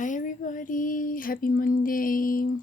Hi, everybody. Happy Monday.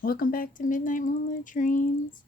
Welcome back to Midnight Moonlit Dreams.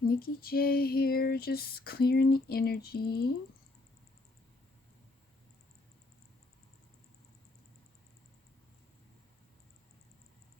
Nikki J here, just clearing the energy.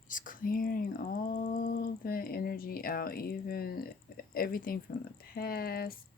Just clearing all the energy out, even everything from the past.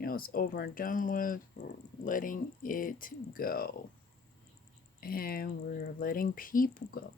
It's over and done with. We're letting it go. And we're letting people go.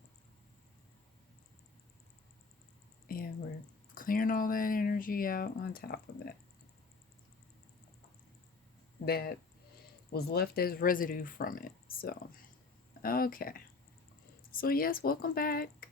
And we're clearing all that energy out on top of that. That was left as residue from it. So, okay. So, yes, welcome back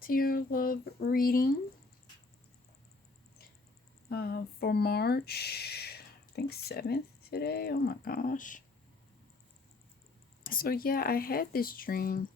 to your love reading for March, I think 7th today. Oh my gosh. So, yeah, I had this dream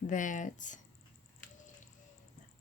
that,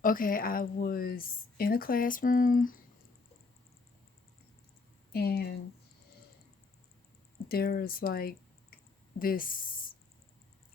okay, I was in a classroom and there was like this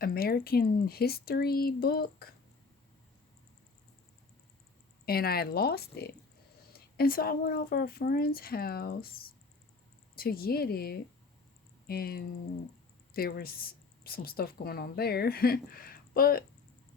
American history book and I had lost it. And so I went over a friend's house to get it, and there was some stuff going on there. But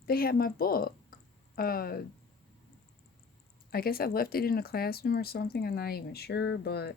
they had my book. Uh, I guess I left it in the classroom or something. I'm not even sure, but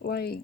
like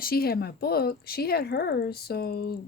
she had my book, she had hers, so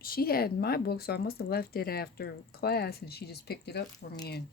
she had my book, so I must have left it after class, and she just picked it up for me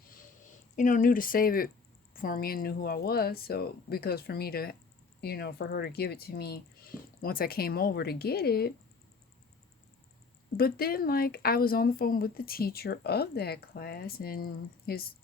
and knew to save it for me and knew who I was. So because for me to, for her to give it to me once I came over to get it. But then, like, I was on the phone with the teacher of that class, and his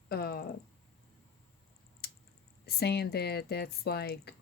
saying that that's like,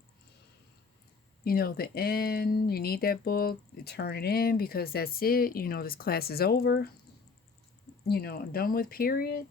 the end. You need that book, turn it in because that's it. This class is over. Done with. Period.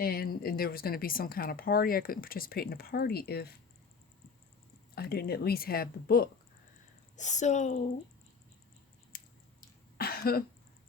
And there was going to be some kind of party. I couldn't participate in the party if I didn't at least have the book. So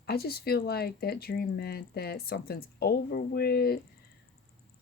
I just feel like that dream meant that something's over with.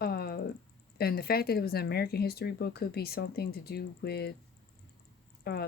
And the fact that it was an American history book could be something to do with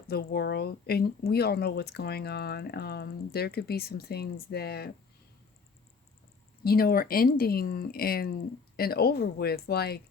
the world. And we all know what's going on. There could be some things that, are ending and over with. Like,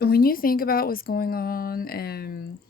when you think about what's going on and,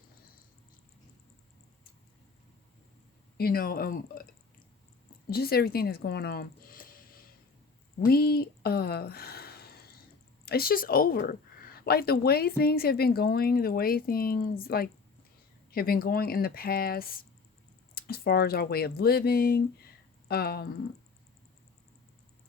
you know, um, just everything that's going on, we, it's just over. Like, the way things have been going, the way things, like, have been going in the past, as far as our way of living, um,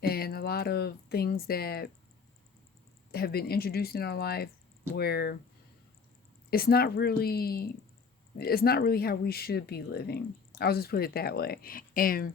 and a lot of things that have been introduced in our life where it's not really it's not really how we should be living. I'll just put it that way. And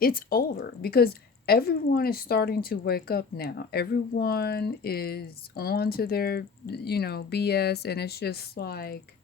it's over because everyone is starting to wake up now. Everyone is on to their, BS, and it's just like,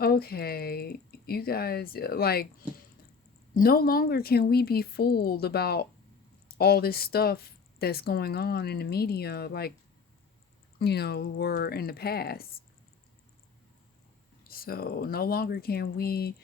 okay, you guys, like, no longer can we be fooled about all this stuff that's going on in the media like, were in the past. So no longer can they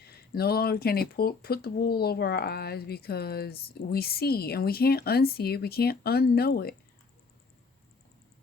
put the wool over our eyes because we see and we can't unsee it, we can't unknow it.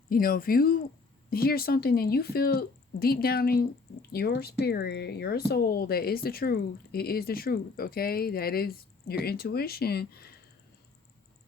If you hear something and you feel deep down in your spirit, your soul, that is the truth, it is the truth, okay? That is your intuition,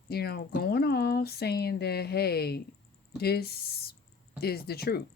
going off saying that, hey, this is the truth.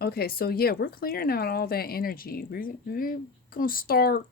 Okay, so yeah, we're clearing out all that energy. We're gonna start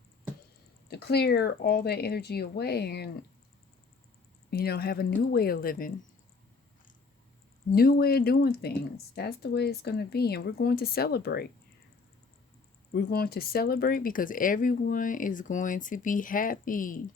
to clear all that energy away and, have a new way of living, new way of doing things. That's the way it's gonna be. And we're going to celebrate. We're going to celebrate because everyone is going to be happy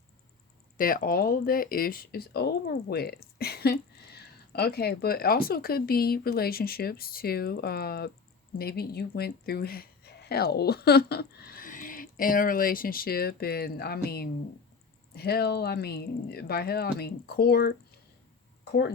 that all that ish is over with. Okay, but also could be relationships too. Maybe you went through hell in a relationship. And I mean, hell, I mean, by hell, I mean court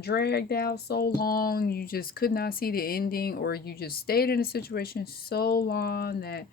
dragged out so long you just could not see the ending, or you just stayed in a situation so long that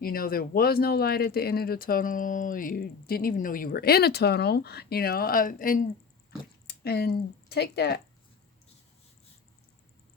there was no light at the end of the tunnel. You didn't even know you were in a tunnel. And take that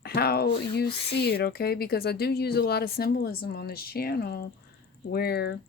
how you see it, okay? Because I do use a lot of symbolism on this channel, where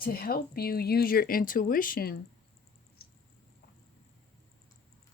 to help you use your intuition.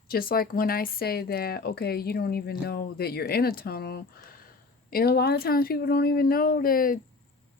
Just like when I say that, okay, you don't even know that you're in a tunnel. A lot of times people don't even know that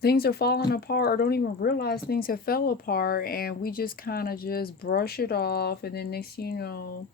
things are falling apart, or don't even realize things have fell apart, and we just kind of just brush it off. And then next thing you know,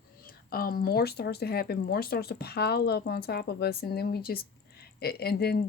more starts to happen, more starts to pile up on top of us, and then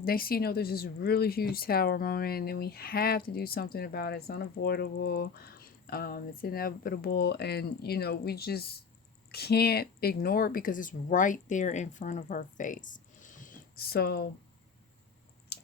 next thing you know, there's this really huge tower moment, and then we have to do something about it. It's unavoidable, it's inevitable, and we just can't ignore it because it's right there in front of our face. So,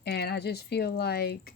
and I just feel like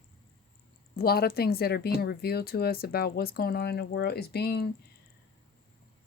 a lot of things that are being revealed to us about what's going on in the world is being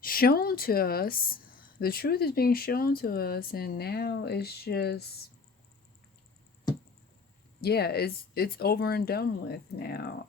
shown to us. The truth is being shown to us, and now it's just, yeah, it's over and done with now.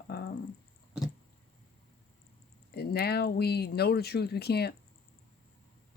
Now we know the truth. We can't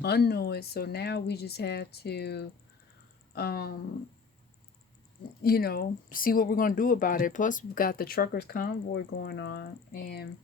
unknow it. So now we just have to, um, see what we're gonna do about it. Plus, we've got the truckers convoy going on, and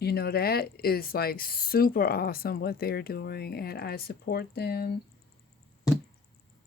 that is like super awesome what they're doing, and I support them.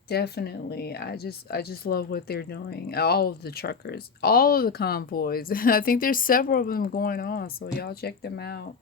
Definitely. I just love what they're doing. All of the truckers, all of the convoys. I think there's several of them going on, so y'all check them out.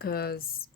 Cuz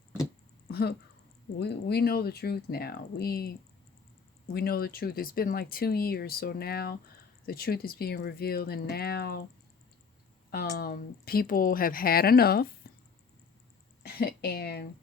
we know the truth now. We know the truth. It's been like 2 years, so now the truth is being revealed, and now people have had enough. And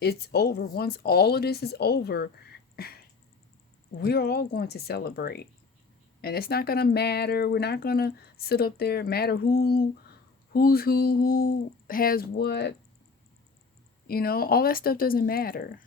it's over. Once all of this is over, we're all going to celebrate. And it's not gonna matter. We're not gonna sit up there, matter who has what. All that stuff doesn't matter.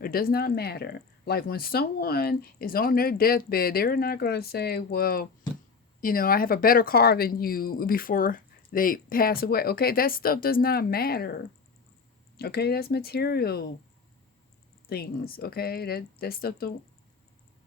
It does not matter. Like when someone is on their deathbed, they're not gonna say, well, I have a better car than you, before they pass away. Okay, that stuff does not matter. Okay, that's material things. Okay, that stuff don't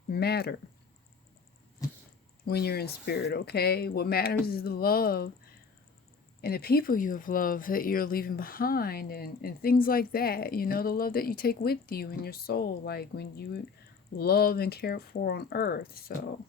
matter when you're in spirit. Okay, what matters is the love and the people you have loved that you're leaving behind, and things like that. The love that you take with you in your soul, like when you love and care for on earth. So,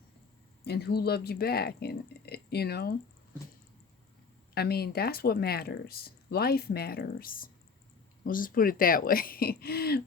and who loved you back, and you know, I mean, that's what matters. Life matters. We'll just put it that way.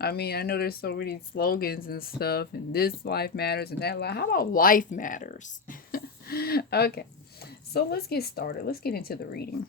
I mean, I know there's so many slogans and stuff, and this life matters and that life. How about life matters? Okay, so let's get started. Let's get into the reading.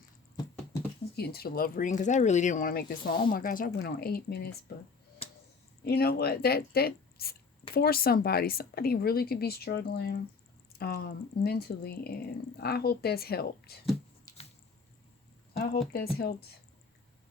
Let's get into the love reading, because I really didn't want to make this long. Oh my gosh, I went on 8 minutes, but you know what? That's for somebody really could be struggling mentally, and I hope that's helped. I hope that's helped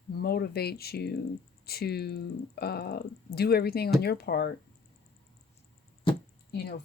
motivate you to do everything on your part,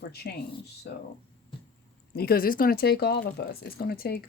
for change. So, because it's going to take all of us, it's going to take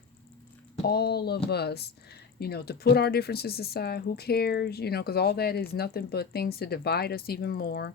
all of us, to put our differences aside. Who cares? Because all that is nothing but things to divide us even more.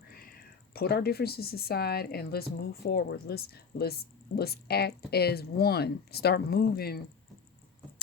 Put our differences aside and let's move forward. Let's act as one. Start moving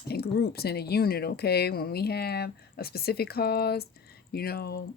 in groups, in a unit. Okay, when we have a specific cause, you know,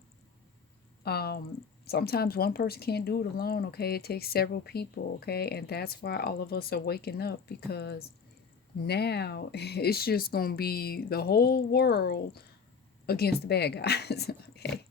sometimes one person can't do it alone. Okay, it takes several people. Okay, and that's why all of us are waking up, because now it's just gonna be the whole world against the bad guys. Okay,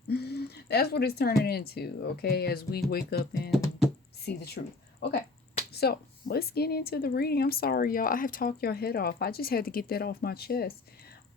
that's what it's turning into. Okay, as we wake up and see the truth. Okay, so let's get into the reading. I'm sorry, y'all. I have talked your head off. I just had to get that off my chest.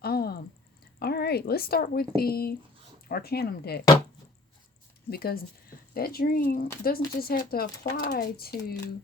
Um, all right, let's start with the Arcanum deck, because that dream doesn't just have to apply to,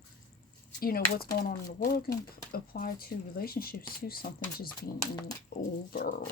what's going on in the world. It can apply to relationships too. Something just being over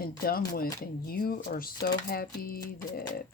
and done with, and you are so happy that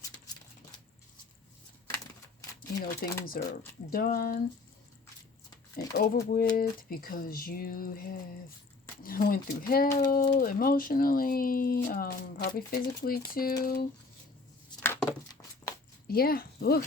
things are done and over with because you have went through hell emotionally, probably physically too. Yeah, look,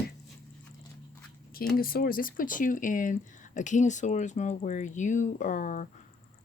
King of Swords. This puts you in a King of Swords mode where you are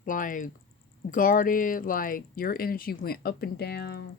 like guarded, like your energy went up and down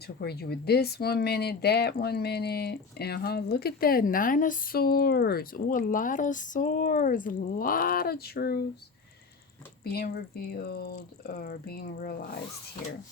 to where you were this 1 minute, that 1 minute, and look at that 9 of Swords. Ooh, a lot of swords, a lot of truths being revealed or being realized here.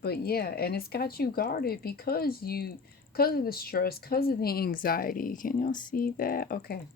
But yeah, and it's got you guarded because of the stress, because of the anxiety. Can y'all see that? Okay.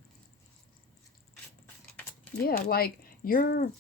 Yeah, like your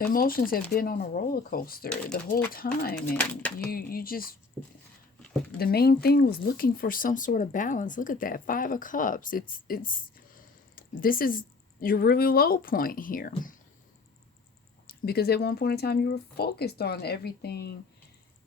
emotions have been on a roller coaster the whole time, and you just, the main thing was looking for some sort of balance. Look at that 5 of Cups. It's this is your really low point here, because at one point in time you were focused on everything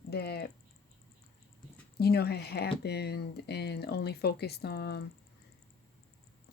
that had happened, and only focused on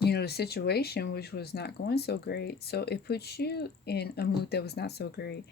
the situation, which was not going so great. So it puts you in a mood that was not so great,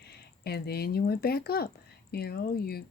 and then you went back up. You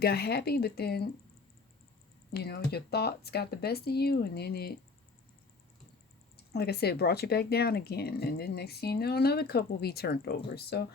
got happy, but then your thoughts got the best of you, and then it, like I said, brought you back down again, and then next thing you know, another cup will be turned over. So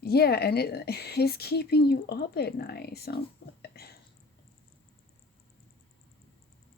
yeah, and it's keeping you up at night. So,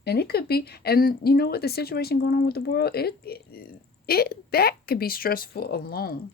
and it could be, and you know what, the situation going on with the world, it that could be stressful alone.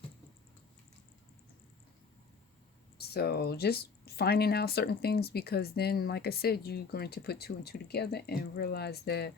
So just finding out certain things, because then, like I said, you're going to put two and two together and realize that,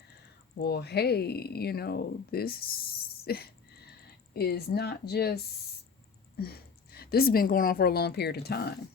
well, hey, this is not just, this has been going on for a long period of time.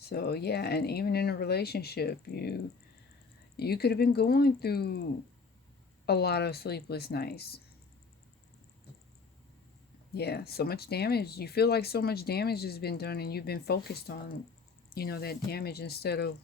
So yeah, and even in a relationship, you could have been going through a lot of sleepless nights. Yeah, so much damage. You feel like so much damage has been done, and you've been focused on, that damage instead of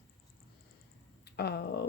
uh,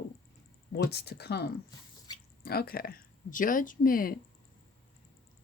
what's to come. Okay, Judgment.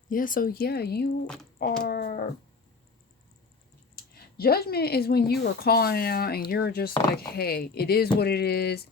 Yeah, so yeah, you are. Judgment is when you are calling out and you're just like, hey, it is what it is.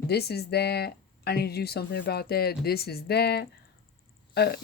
This is that. I need to do something about that. This is that. I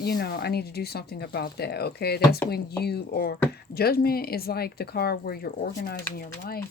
need to do something about that. Okay, that's when you, or Judgment is like the card where you're organizing your life,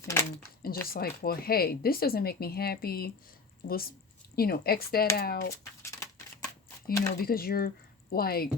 and just like, well, hey, this doesn't make me happy. Let's, X that out. Because you're like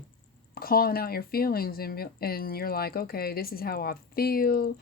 calling out your feelings, and you're like, okay, this is how I feel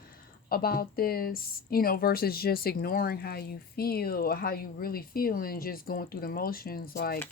about this, versus just ignoring how you feel or how you really feel, and just going through the motions like,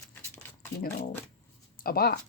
a bot.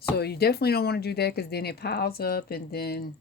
So you definitely don't want to do that, because then it piles up, and then,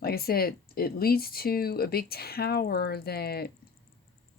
like I said, it leads to a big tower that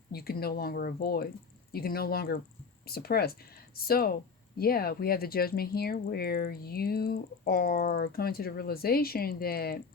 you can no longer avoid. You can no longer suppress. So, yeah, we have the Judgment here where you are coming to the realization that,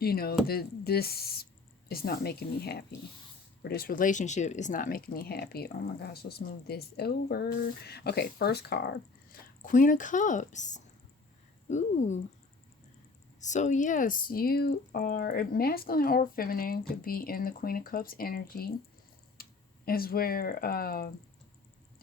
this is not making me happy. Or this relationship is not making me happy. Oh my gosh, let's move this over. Okay, first card, Queen of Cups. Ooh. So, yes, you are masculine or feminine, could be in the Queen of Cups energy, is where,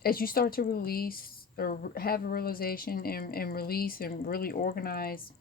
as you start to release or have a realization, and release and really organize,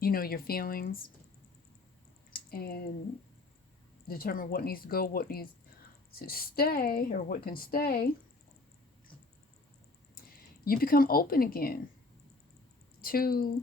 your feelings, and determine what needs to go, what needs to stay, or what can stay, you become open again to,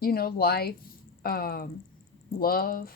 life, um, love.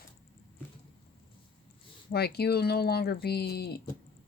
Like, you'll no longer be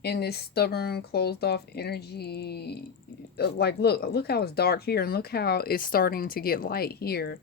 in this stubborn, closed off energy. Like, look how it's dark here, and look how it's starting to get light here.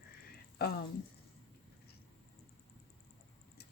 Um,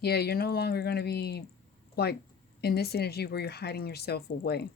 yeah, you're no longer going to be like in this energy where you're hiding yourself away.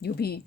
You'll be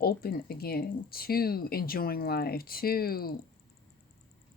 open again to enjoying life, to,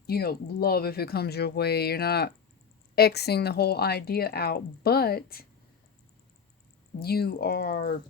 love if it comes your way. You're not Xing the whole idea out, but you are,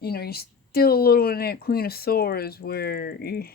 you're still a little in that Queen of Swords where you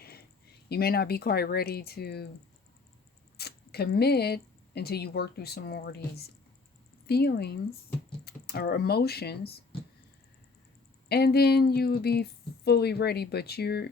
may not be quite ready to commit until you work through some more of these feelings or emotions, and then you will be fully ready, but you're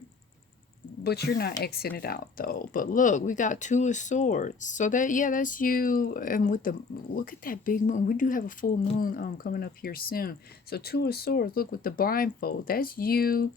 not exiting it out though. But look, we got Two of Swords. So that, yeah, that's you. And with the, look at that big moon. We do have a full moon coming up here soon. So Two of Swords, look, with the blindfold. That's you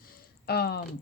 um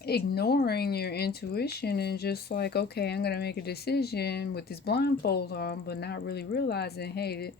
ignoring your intuition and just like, okay, I'm gonna make a decision with this blindfold on, but not really realizing, hey,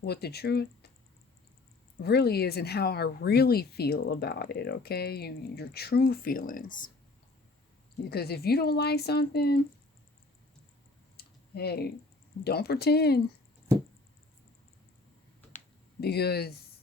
what the truth really is and how I really feel about it. Okay, your true feelings. Because if you don't like something, hey, don't pretend, because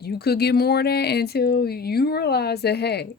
you could get more of that until you realize that, hey,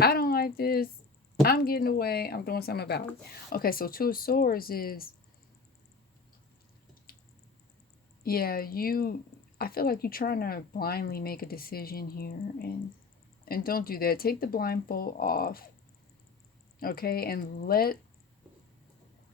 I don't like this. I'm getting away. I'm doing something about it. Okay, so Two of Swords is, yeah, I feel like you're trying to blindly make a decision here, and don't do that. Take the blindfold off, okay, and let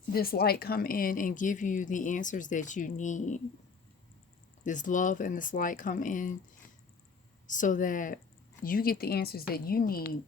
this light come in and give you the answers that you need. This love and this light come in so that you get the answers that you need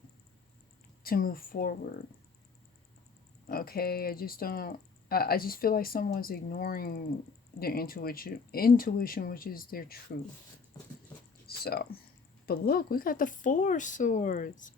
to move forward. Okay, I just don't. I just feel like someone's ignoring their intuition, which is their truth. So, but look, we got the Four of Swords.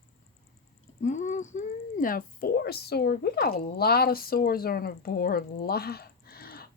Now, Four of Swords. We got a lot of swords on the board.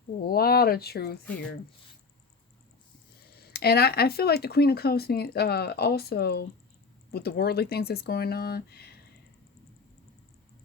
Lot of truth here. And I feel like the Queen of Cups means also, with the worldly things that's going on,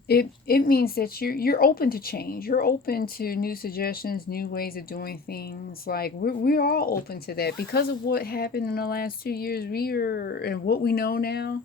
it means that you're open to change. You're open to new suggestions, new ways of doing things. Like we're all open to that because of what happened in the last 2 years. We are, and what we know now,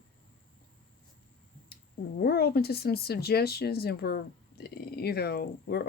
we're open to some suggestions, and we're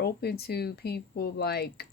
open to people like,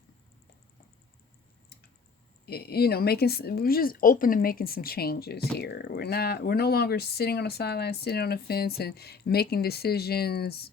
making, we're just open to making some changes here. We're no longer sitting on the sidelines, sitting on the fence and making decisions,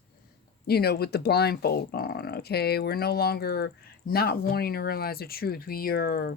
with the blindfold on. Okay, we're no longer not wanting to realize the truth. We're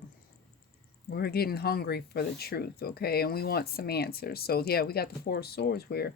getting hungry for the truth. Okay, and we want some answers. So yeah, we got the Four of Swords where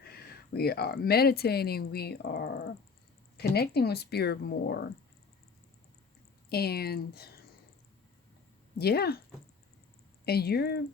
we are meditating, we are connecting with spirit more, and yeah, and you're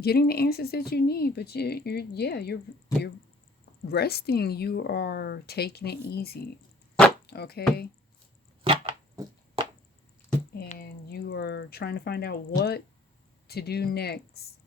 getting the answers that you need. But you're resting. You are taking it easy. Okay, and you are trying to find out what to do next,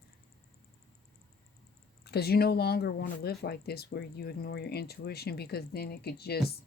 because you no longer want to live like this where you ignore your intuition, because then it could just,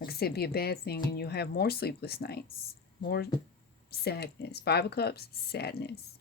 like I said, be a bad thing, and you'll have more sleepless nights, more sadness. Five of Cups, sadness,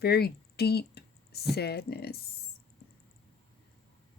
very deep sadness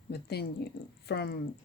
within you from,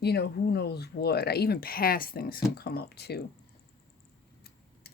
who knows what. Even past things can come up too,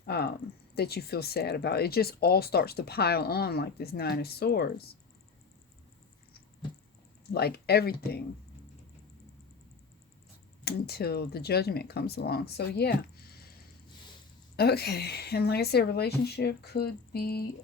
that you feel sad about. It just all starts to pile on like this Nine of Swords, like everything, until the Judgment comes along. So yeah. Okay, and like I said, relationship could be,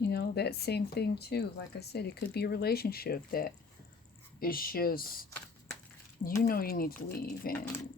that same thing too. Like I said, it could be a relationship that is just, you need to leave, and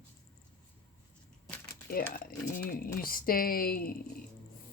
yeah, you stay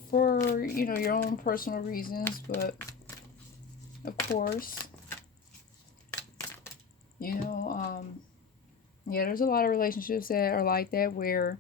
for, your own personal reasons, but of course, you know, um, yeah, there's a lot of relationships that are like that, where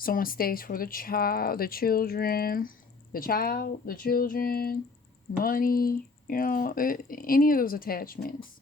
Someone stays for the child, the children, the children, money, any of those attachments.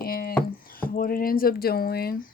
And what it ends up doing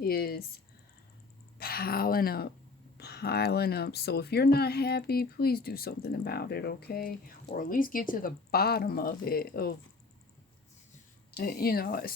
is piling up, piling up. So if you're not happy, please do something about it, okay? Or at least get to the bottom of it, so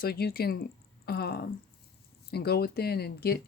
you can and go within and get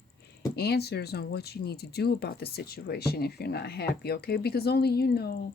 answers on what you need to do about the situation if you're not happy, okay? Because only you know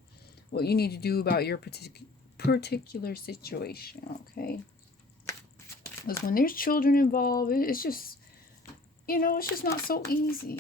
what you need to do about your particular situation, okay? Because when there's children involved, it's just, it's just not so easy.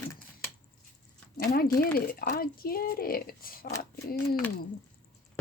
And I get it. I get it. I do.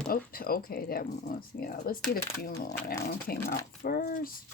Oh, okay, that one. Yeah, let's get a few more. That one came out first.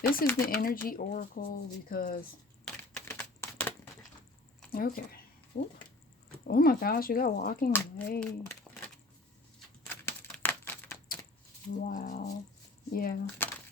This is the energy oracle because. Okay. Ooh. Oh my gosh, you got walking away. Wow. Yeah.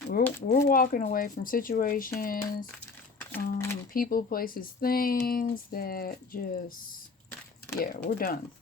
We're walking away from situations, people, places, things that just, yeah, we're done.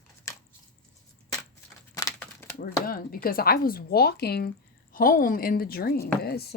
We're done. Because I was walking home in the dream. That is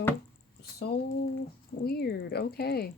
so weird. Okay.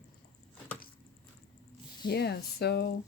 Yeah, so,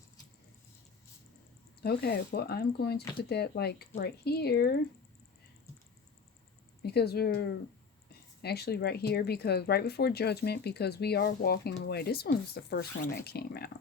okay, well, I'm going to put that like right here because we're actually right here because right before judgment because we are walking away. This one was the first one that came out.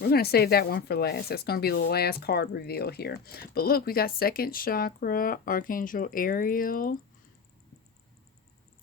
We're going to save that one for last. That's going to be the last card reveal here. But look, we got second chakra, Archangel Ariel.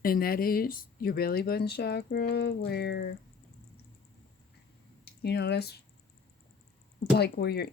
And that is your belly button chakra where, that's like where your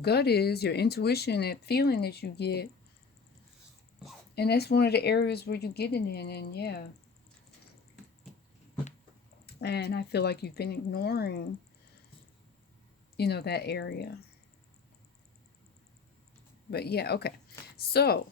gut is, your intuition, that feeling that you get. And that's one of the areas where you get it in. And yeah. And I feel like you've been ignoring, that area. But yeah, okay. So,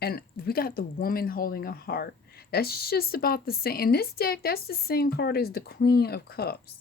and we got the woman holding a heart. That's just about the same. In this deck, that's the same card as the Queen of Cups.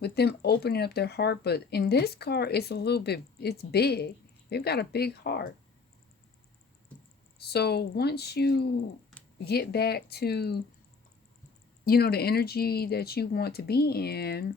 With them opening up their heart, but in this card, it's a little bit, it's big. They've got a big heart. So once you get back to, the energy that you want to be in,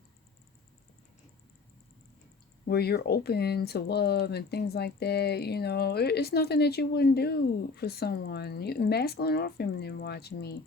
where you're open to love and things like that, it's nothing that you wouldn't do for someone, masculine or feminine, watching me.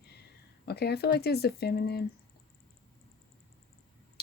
Okay, I feel like there's the feminine.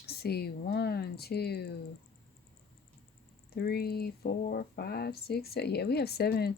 Let's see, 1, 2, 3, 4, 5, 6, 7. Yeah, we have 7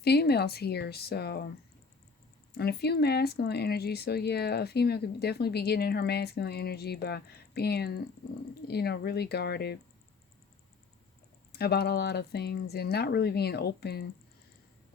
females here, so, and a few masculine energy. So yeah, a female could definitely be getting her masculine energy by being, really guarded about a lot of things and not really being open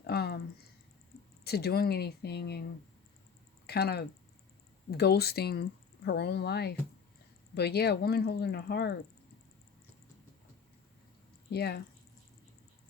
to doing anything and kind of ghosting her own life. But yeah, woman holding a heart. Yeah,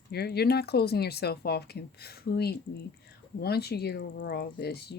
you're not closing yourself off completely. Once you get over all this,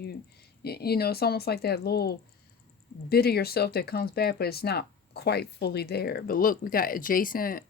it's almost like that little bit of yourself that comes back, but it's not quite fully there. But look, we got adjacent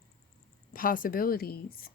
possibilities.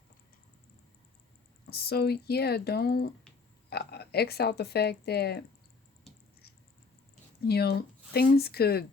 So yeah, don't X out the fact that things could,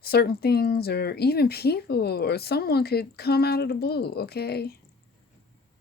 certain things or even people or someone could come out of the blue, okay,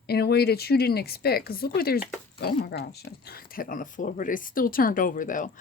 in a way that you didn't expect. Because look where there's, oh my gosh, I knocked that on the floor, but it's still turned over though.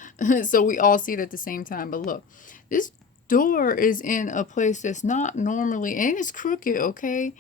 So we all see it at the same time. But look, this door is in a place that's not normally, and it's crooked, okay?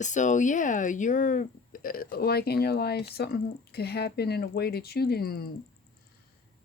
So yeah, you're like in your life, something could happen in a way that you didn't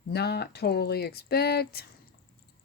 not totally expect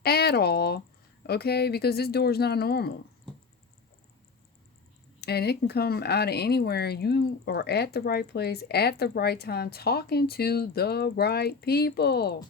at all, okay? Because this door is not normal. And it can come out of anywhere. You are at the right place at the right time, talking to the right people.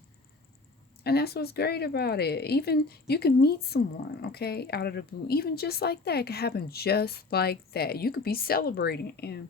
And that's what's great about it. Even you can meet someone, okay, out of the blue. Even just like that. It could happen just like that. You could be celebrating and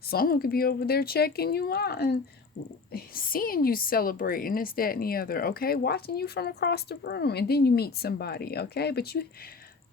someone could be over there checking you out and seeing you celebrate and this, that, and the other, okay? Watching you from across the room, and then you meet somebody, okay? But you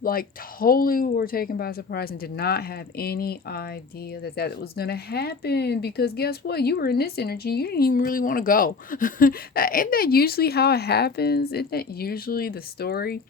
like totally were taken by surprise and did not have any idea that that was gonna happen, because guess what? You were in this energy. You didn't even really want to go. Isn't that usually how it happens? Isn't that usually the story?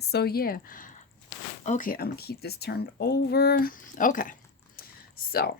So yeah. Okay, I'm gonna keep this turned over. Okay. So,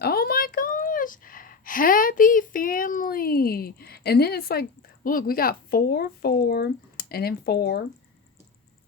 oh my gosh. Happy family. And then it's like, look, we got 4, 4, and then 4.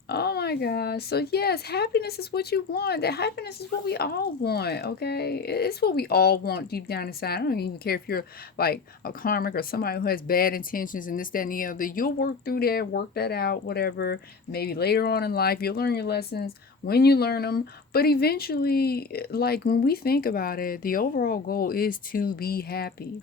Oh my gosh. So yes, happiness is what you want. That happiness is what we all want, okay? It's what we all want deep down inside. I don't even care if you're like a karmic or somebody who has bad intentions and this, that, and the other. You'll work through that, work that out, whatever. Maybe later on in life, you'll learn your lessons when you learn them. But eventually, like when we think about it, the overall goal is to be happy,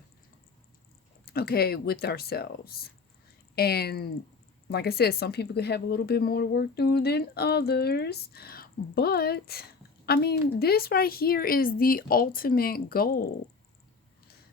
okay, with ourselves. And like I said, some people could have a little bit more to work through than others. But I mean, this right here is the ultimate goal.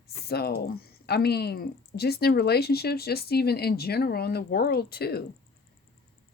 So, I mean, just in relationships, just even in general in the world too.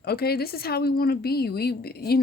Okay, this is how we want to be.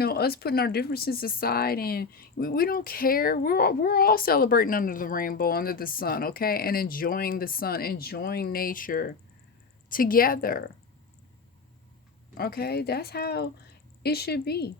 Us putting our differences aside, and we don't care. We're all celebrating under the rainbow, under the sun, okay? And enjoying the sun, enjoying nature together. Okay, that's how it should be.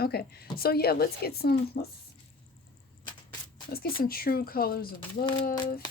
Okay, so yeah, let's get some true colors of love.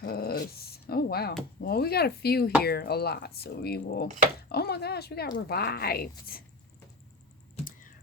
Cause oh wow, well we got a few here, a lot. So we will. Oh my gosh, we got revived.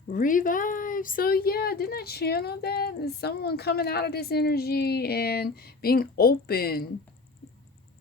Revived. So yeah, didn't I channel that? Is someone coming out of this energy and being open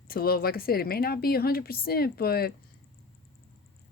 to love? Like I said, it may not be 100%, but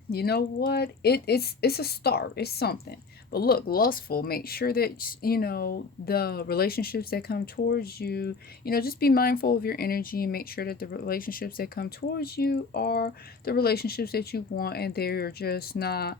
you know what? It's a start. It's something. But look, lustful. Make sure that the relationships that come towards you. Just be mindful of your energy and make sure that the relationships that come towards you are the relationships that you want, and they're just not,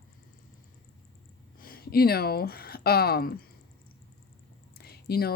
you know, um,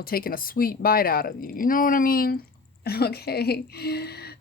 taking a sweet bite out of you. You know what I mean? Okay.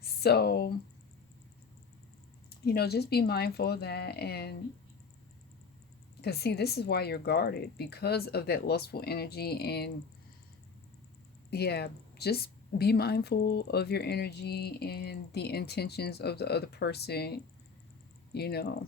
So, just be mindful of that. And because, see, this is why you're guarded, because of that lustful energy. And yeah, just be mindful of your energy and the intentions of the other person, you know,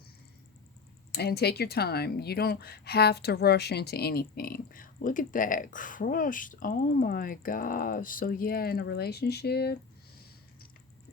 and take your time. You don't have to rush into anything. Look at that. Crushed. Oh my gosh. So, yeah, in a relationship,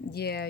yeah,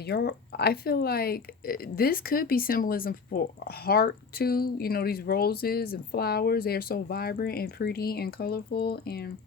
I feel like this could be symbolism for heart too. These roses and flowers, they are so vibrant and pretty and colorful. And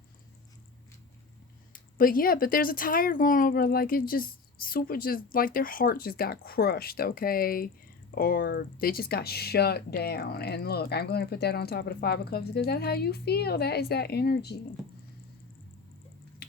but yeah, but there's a tire going over, like it just super, just like their heart just got crushed, okay? Or they just got shut down. And look, I'm going to put that on top of the 5 of cups because that's how you feel. That is that energy.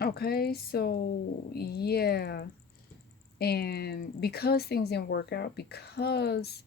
Okay, so yeah. And because things didn't work out, because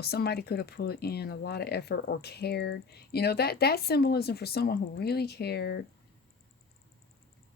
somebody could have put in a lot of effort or cared, that symbolism for someone who really cared,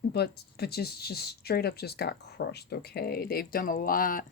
but just straight up just got crushed. Okay, they've done a lot,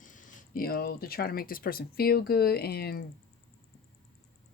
to try to make this person feel good, and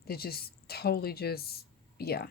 they just totally just, yeah,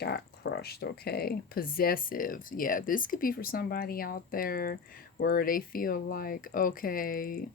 got crushed. Okay, possessive. Yeah, this could be for somebody out there where they feel like, okay,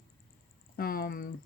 um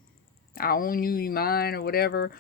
I own you, you mine, or whatever.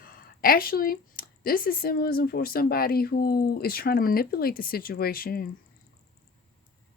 Actually, this is symbolism for somebody who is trying to manipulate the situation,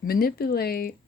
manipulate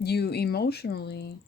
you emotionally,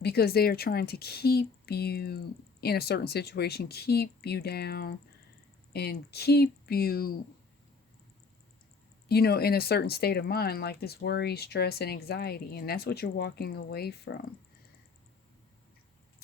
because they are trying to keep you in a certain situation, keep you down, and keep you, in a certain state of mind, like this worry, stress, and anxiety. And that's what you're walking away from.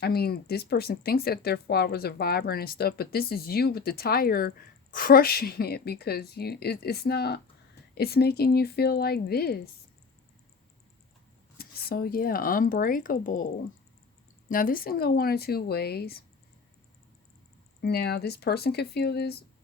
I mean, this person thinks that their flowers are vibrant and stuff, but this is you with the tire crushing it, because it's not, it's making you feel like this. So yeah, unbreakable. Now, this can go one or two ways. Now, this person could feel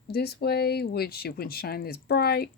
this way, which it wouldn't shine this bright,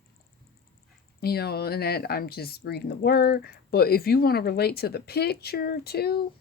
and that I'm just reading the word. But if you want to relate to the picture too,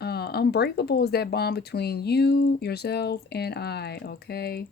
unbreakable is that bond between you, yourself, and I. Okay,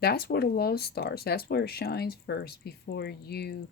that's where the love starts. That's where it shines first before you,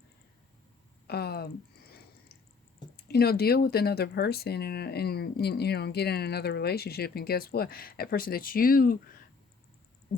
um, deal with another person and get in another relationship. And guess what? That person that you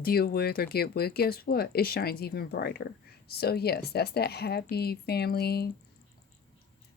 deal with or get with, guess what? It shines even brighter. So yes, that's that happy family,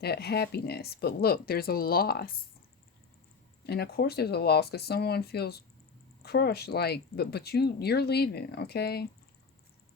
that happiness. But look, there's a loss. And of course there's a loss because someone feels crushed, like, but you're leaving, okay?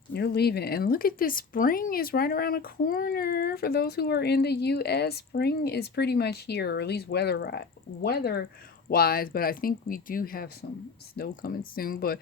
You're leaving. And look at this, spring is right around the corner. For those who are in the US, spring is pretty much here, or at least weather wise, but I think we do have some snow coming soon, but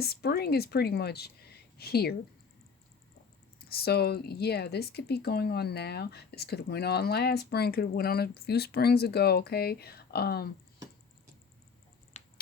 spring is pretty much here. So yeah, this could be going on now. This could have went on last spring, could have went on a few springs ago, okay? Um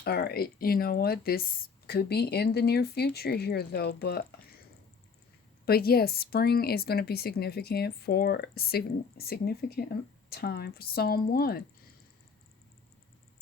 or you know what? This could be in the near future here though, but yes, spring is going to be significant time for someone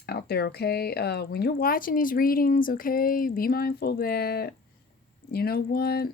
out there, okay? When you're watching these readings, okay, be mindful that you know what?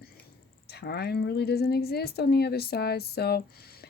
Time really doesn't exist on the other side. So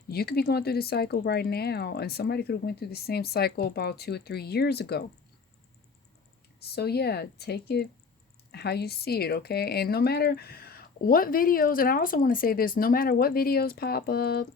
you could be going through the cycle right now, and somebody could have went through the same cycle about 2 or 3 years ago. So yeah, take it how you see it, okay? And no matter what videos, and I also want to say this, no matter what videos pop up,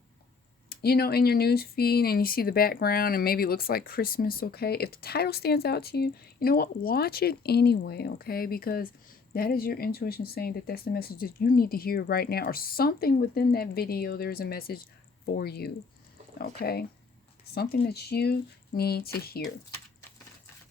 in your news feed and you see the background and maybe it looks like Christmas, okay? If the title stands out to you, you know what? Watch it anyway, okay? Because that is your intuition saying that that's the message that you need to hear right now, or something within that video, there's a message for you, okay? Something that you need to hear.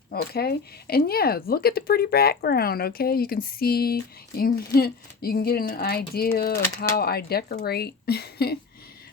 Okay, and yeah, look at the pretty background. Okay, you can see, you can, you can get an idea of how I decorate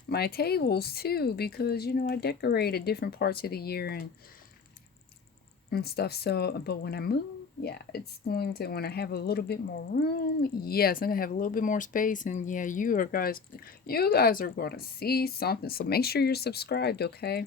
my tables too, because I decorate at different parts of the year and stuff. So, but when I move, yeah, it's going to, when I have a little bit more room, yes, I'm gonna have a little bit more space, and yeah, you guys are gonna see something. So make sure you're subscribed. Okay.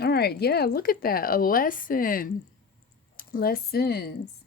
All right. Yeah. Look at that. A lesson. Lessons.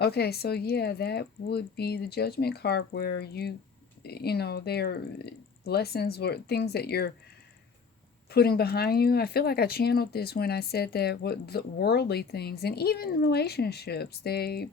Okay, so yeah, that would be the judgment card where their lessons or things that you're putting behind you. I feel like I channeled this when I said that what the worldly things and even relationships, they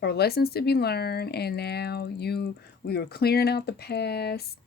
are lessons to be learned, and now we are clearing out the past.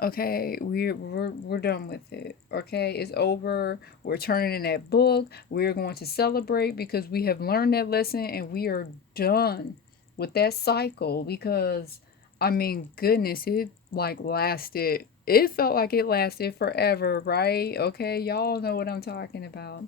Okay, we're done with it. Okay, it's over. We're turning in that book. We're going to celebrate because we have learned that lesson and we are done with that cycle. Because I mean, goodness, it like lasted. It felt like it lasted forever, right? Okay, y'all know what I'm talking about.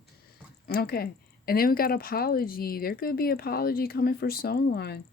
Okay, and then we got apology. There could be apology coming for someone.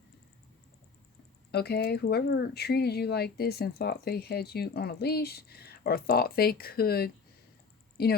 Okay, whoever treated you like this and thought they had you on a leash, or thought they could,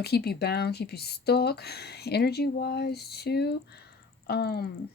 keep you bound, keep you stuck, energy wise too, um,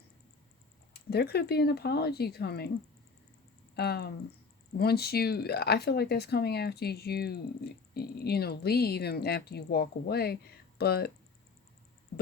there could be an apology coming. Um, I feel like that's coming after leave and after you walk away, but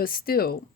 still,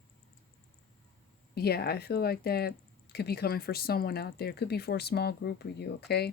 yeah, I feel like that could be coming for someone out there. It could be for a small group of you, okay?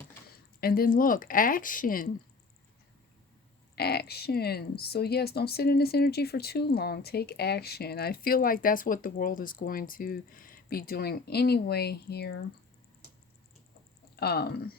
And then look, action. Action. So, yes, don't sit in this energy for too long. Take action. I feel like that's what the world is going to be doing anyway here. Um,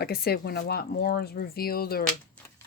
like I said, when a lot more is revealed or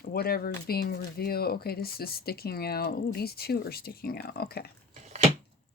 whatever is being revealed. Okay, this is sticking out. Oh, these two are sticking out. Okay.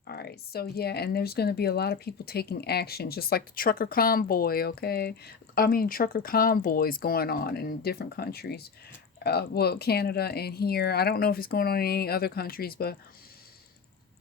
All right. So, yeah, and there's going to be a lot of people taking action, just like the trucker convoy, okay? I mean, trucker convoys going on in different countries, well, Canada and here. I don't know if it's going on in any other countries, but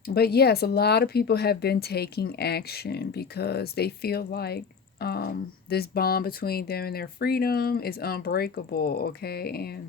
yes, a lot of people have been taking action because they feel like this bond between them and their freedom is unbreakable. Okay,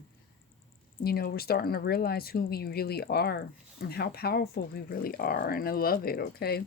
We're starting to realize who we really are and how powerful we really are. And I love it, okay?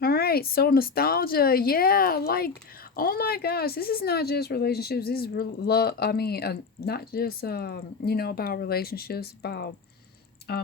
All right, so nostalgia, yeah, like, oh my gosh, this is not just relationships. This is love. I mean, not just about relationships, about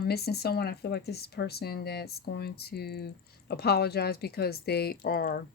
missing someone. I feel like this person that's going to apologize because they are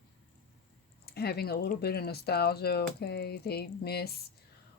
having a little bit of nostalgia. Okay, they miss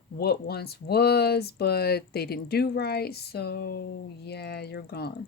what once was, but they didn't do right. So yeah, you're gone.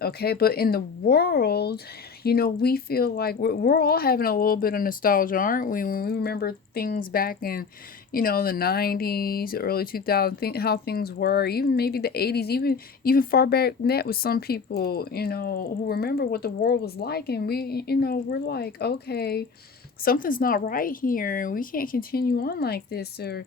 Okay, but in the world, we feel like we're all having a little bit of nostalgia, aren't we? When we remember things back in, the 90s, early 2000s, how things were, even maybe the 80s, even far back than that with some people, who remember what the world was like. And we're like, okay, something's not right here, and we can't continue on like this, or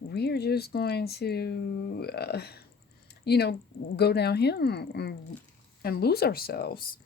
we're just going to, you know, go downhill and lose ourselves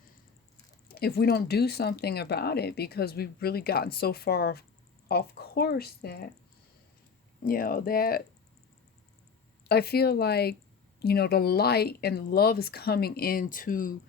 if we don't do something about it, because we've really gotten so far off course that that I feel like the light and love is coming in to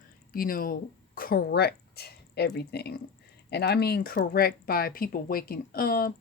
correct everything. And I mean correct by people waking up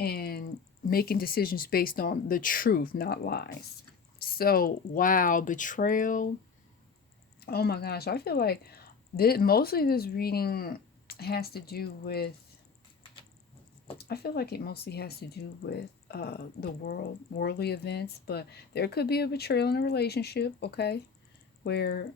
and making decisions based on the truth, not lies. So wow, betrayal. Oh my gosh, I feel like mostly this reading has to do with. I feel like it mostly has to do with the worldly events, but there could be a betrayal in a relationship. Okay, where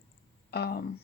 um,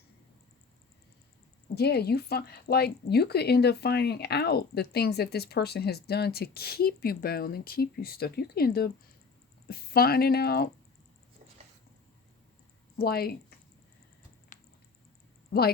yeah, you find like you could end up finding out the things that this person has done to keep you bound and keep you stuck. You could end up finding out like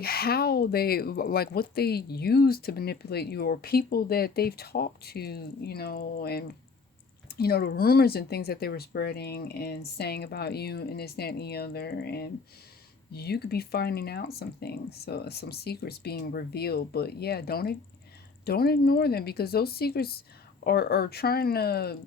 how they like what they use to manipulate you, or people that they've talked to, and the rumors and things that they were spreading and saying about you and this, that, and the other. And you could be finding out some things, so some secrets being revealed. But yeah, don't ignore them, because those secrets are trying to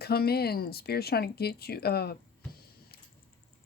come in. Spirit's trying to get you,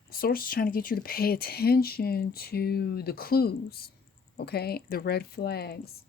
source is trying to get you to pay attention to the clues, okay, the red flags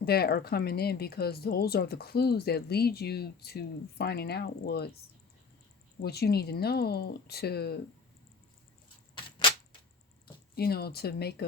that are coming in, because those are the clues that lead you to finding out what you need to know to to make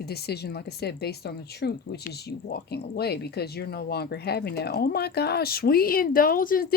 a decision, like I said, based on the truth, which is you walking away, because you're no longer having that. Oh my gosh, sweet indulgence.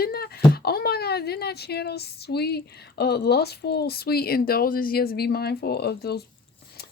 Oh my God, didn't I channel sweet, lustful, sweet indulgence? Yes, be mindful of those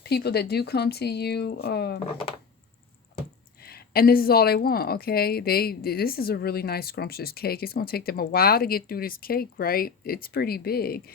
people that do come to you. And this is all they want, okay? This is a really nice scrumptious cake. It's gonna take them a while to get through this cake, right? It's pretty big.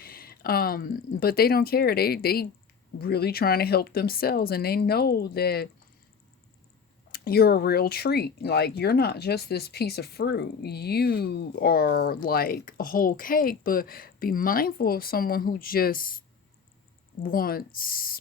But they don't care. They really trying to help themselves, and they know that you're a real treat. Like, you're not just this piece of fruit. You are like a whole cake. But be mindful of someone who just wants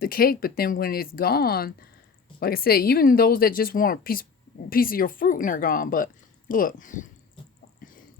the cake, but then when it's gone, like I said, even those that just want a piece of your fruit and they're gone. But look,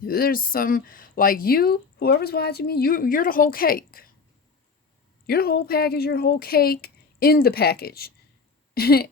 there's some, like, whoever's watching me, you're the whole cake. You're the whole package. You're the whole cake in the package.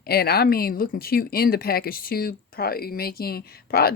And I mean, looking cute in the package too. Probably the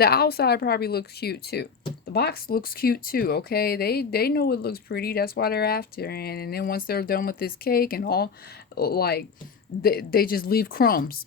outside probably looks cute too. The box looks cute too. Okay, they know it looks pretty. That's why they're after. And then once they're done with this cake and all, like, they just leave crumbs.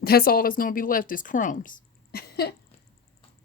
That's all that's gonna be left is crumbs.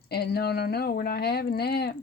And no, no, no, we're not having that.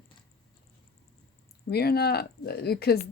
We're not, because,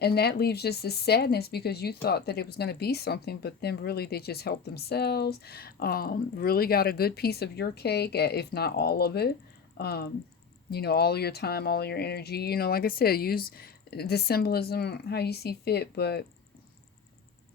and that leaves just this sadness, because you thought that it was going to be something, but then really they just helped themselves. Really got a good piece of your cake, if not all of it. Um, all your time, all your energy. Like I said, use the symbolism how you see fit, but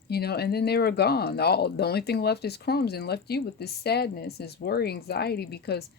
and then they were gone. The only thing left is crumbs, and left you with this sadness, this worry, anxiety, because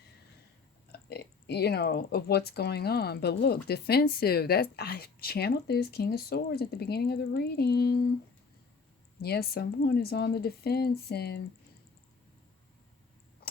of what's going on. But look, defensive. That's, I channeled this King of Swords at the beginning of the reading. Yes, someone is on the defense, and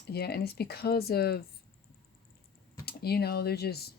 yeah, and it's because of they're just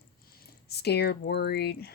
scared, worried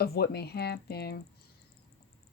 of what may happen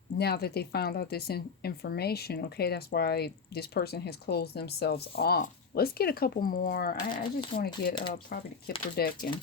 now that they found out this information. Okay, that's why this person has closed themselves off. Let's get a couple more. I just want to get Property Kipper deck, and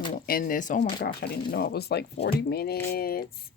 we'll end this. Oh my gosh, I didn't know it was like 40 minutes.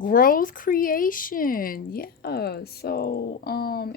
Growth creation. Yeah. So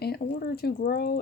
in order to grow